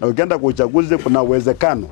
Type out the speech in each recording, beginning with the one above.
Na ukienda kwa uchaguzi kuna uwezekano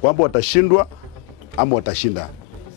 kwamba watashindwa ama watashinda.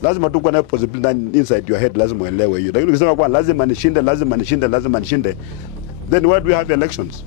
Lazima tu kuwa na possibility inside your head, lazima uelewe hiyo. Lakini ukisema kwa lazima nishinde, then why do we have elections?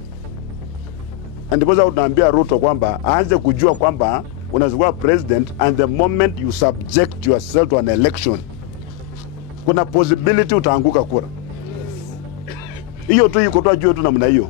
And ndipo tunaambia Ruto kwamba aanze kujua kwamba unaweza kuwa president, and the moment you subject yourself to an election, kuna possibility utaanguka kura. Hiyo tu iko tu juu tu namna hiyo.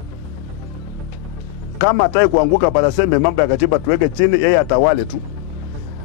Kama hataki kuanguka bado aseme mambo ya katiba tuweke chini, yeye atawale tu.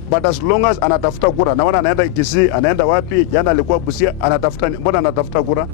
But as long as anatafuta kura, naona anaenda Kisii, anaenda wapi, jana alikuwa Busia, anatafuta, mbona anatafuta kura?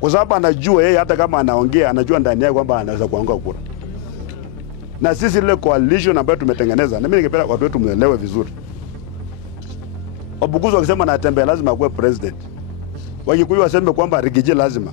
Kwa sababu anajua yeye hata kama anaongea, anajua ndani yake kwamba anaweza kuanguka kura. Na sisi ile coalition ambayo tumetengeneza, na mimi ningependa watu wetu muelewe vizuri. Wabukuzi wakisema natembea lazima akuwe president. Wakikuyu waseme kwamba Rigiji lazima.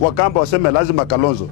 Wakamba waseme lazima Kalonzo.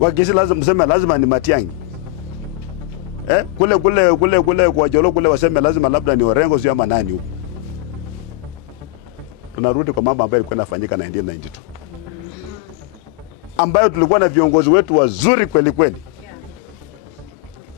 Wakisi lazima mseme lazima ni Matiang'i. Kule kwa Jolo kule waseme lazima labda ni Orengo sio ama nani huko. Tunarudi kwa mambo ambayo ilikuwa inafanyika 1992. Ambayo tulikuwa na viongozi wetu wazuri kweli kweli.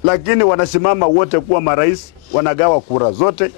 Lakini wanasimama wote kuwa marais, wanagawa kura zote.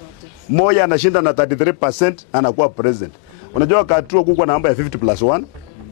Moja anashinda na 33% anakuwa president. Unajua wakati huo kulikuwa na namba ya 50+1,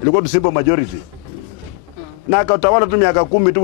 ilikuwa simple majority. Na akatawala tu miaka 10 tu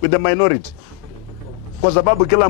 with the minority. Kwa sababu kila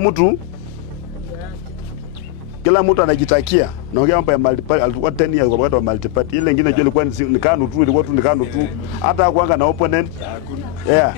mtu anajitakia. Naongea mambo ya multiparty, alikuwa 10 years kwa multiparty. Ile nyingine ilikuwa ni KANU tu, ilikuwa tu ni KANU tu. Hata hakuanga na opponent. Yeah.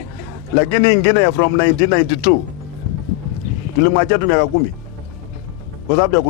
Lakini ingine ya from 1992 tulimwachia tu miaka 10. Kwa sababu ya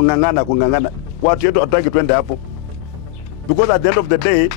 kungangana. Watu wetu hataki twende hapo. Because at the end of the day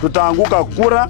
tutaanguka kura.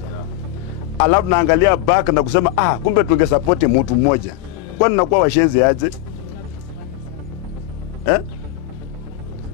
Alafu naangalia back na kusema kumbe tungesupport mtu mmoja. Kwani nakuwa washenzi aje?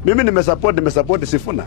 Mimi nimesupport Sifuna.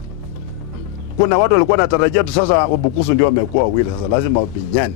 Kuna watu walikuwa wanatarajia tu sasa Wabukusu ndio wamekuwa wawili, sasa lazima wapinyane.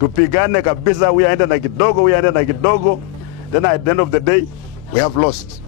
Tupigane kabisa, huyu aende na kidogo, then at the end of the day we have lost.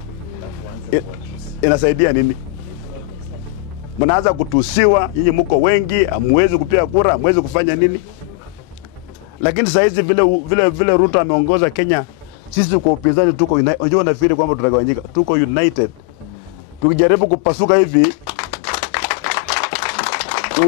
Inasaidia nini? Mnaanza kutusiwa, nyinyi mko wengi, hamwezi kupiga kura, hamwezi kufanya nini? Lakini sasa hizi vile Ruto ameongoza Kenya, sisi kwa upinzani tuko unajua nafikiri kwamba tutagawanyika. Tuko united. Tukijaribu kupasuka hivi,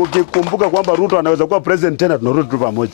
ukikumbuka kwamba Ruto anaweza kuwa president tena, tunarudi tu pamoja.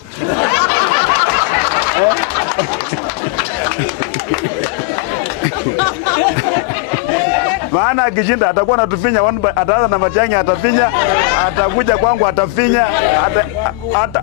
Maana akishinda atakuwa anatufinya, ataanza na Matiang'i atafinya, atakuja kwangu atafinya,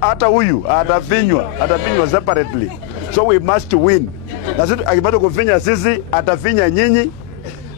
hata huyu atafinywa separately. So we must win. Na sisi akipata kufinya sisi, atafinya nyinyi.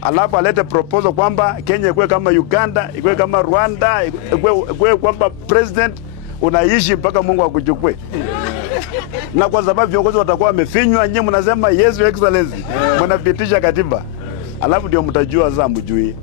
Alafu alete proposal kwamba Kenya ikuwe kama Uganda, ikuwe kama Rwanda, ikuwe kwamba president unaishi mpaka Mungu akuchukue. Na kwa sababu viongozi watakuwa wamefinywa, nyinyi mnasema yes your excellency, mnapitisha katiba. Alafu ndio mtajua sasa mjui.